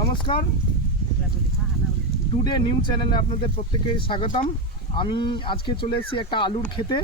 নমস্কার, today new চ্যানেলে আপনাদের প্রত্যেককে স্বাগতম। আমি আজকে চলে এসেছি একটা আলুর খেতে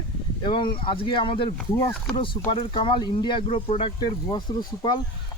এবং আজকে আমাদের ভূঅস্ত্র সুপারের কামাল ইন্ডিয়া এগ্রো প্রোডাক্টের ভূঅস্ত্র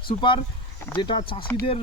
সুপার যেটা চাষিদের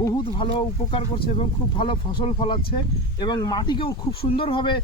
বহুত ভালো উপকার করছে এবং খুব ভালো ফসল ফলাচ্ছে এবং মাটিকেও খুব সুন্দরভাবে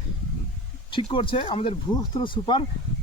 ঠিক করছে আমাদের ভূঅস্ত্র সুপার।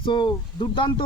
তো দুর্দান্ত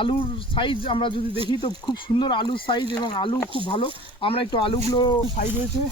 আলুর সাইজ আমরা যদি দেখি তো খুব সুন্দর আলুর সাইজ এবং আলু খুব ভালো। আমরা একটু আলুগুলো সাইজ হয়েছে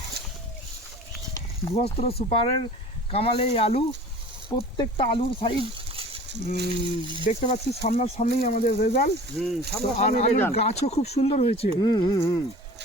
ভূঅস্ত্র সুপারের কামালে এই আলু, প্রত্যেকটা আলুর সাইজ দেখতে পাচ্ছি সামনাসামনি আমাদের রেজাল্ট। গাছও খুব সুন্দর হয়েছে।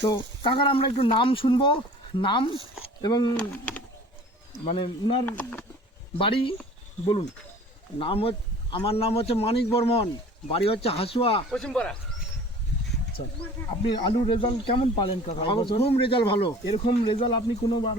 তো কাকার আমরা একটু নাম শুনবো, নাম এবং মানে ওনার বাড়ি বলুন। আমার নাম হচ্ছে মানিক বর্মন, বাড়ি হচ্ছে হাসুয়া। আচ্ছা, আপনি আলুর রেজাল্ট কেমন পালেন কাকা? খুব রেজাল্ট ভালো। এরকম রেজাল্ট আপনি কোনোবার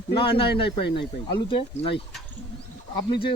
নাই পাই আলুতে? নাই। আপনি যে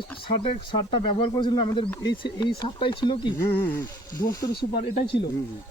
সারটা ব্যবহার করেছিলেন আমাদের এই সারটাই ছিল কি ভূঅস্ত্র সুপার? এটাই ছিল।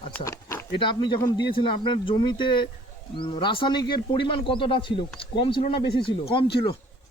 আচ্ছা, এটা আপনি যখন দিয়েছিলেন আপনার জমিতে রাসায়নিকের পরিমাণ কতটা ছিল? কম ছিল না বেশি ছিল? কম ছিল,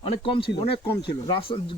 অনেক কম ছিল। অনেক কম ছিল।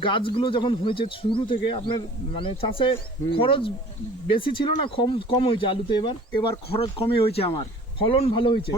গাছগুলো যখন হয়েছে শুরু থেকে আপনার মানে চাষে খরচ বেশি ছিল না কম হয়েছে আলুতে? এবার খরচ কমই হয়েছে, আমার ফলন ভালো হয়েছে।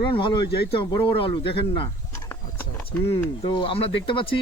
এই তো বড় বড় আলু দেখেন না। আচ্ছা আচ্ছা। তো আমরা দেখতে পাচ্ছি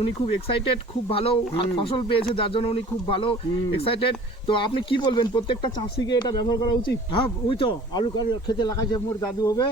উনি খুব এক্সাইটেড, খুব ভালো ফসল পেয়েছে যার জন্য উনি খুব ভালো এক্সাইটেড। তো আপনি কি বলবেন, প্রত্যেকটা চাষিকে এটা ব্যবহার করা উচিত? হ্যাঁ, ওই তো আলু খেতে লাগাইছে মোর দাদু হবে,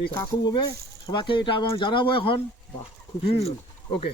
এই কাকু হবে, সবাইকে এটা আমি জানাবো এখন। বাহ, খুব সুন্দর। ওকে।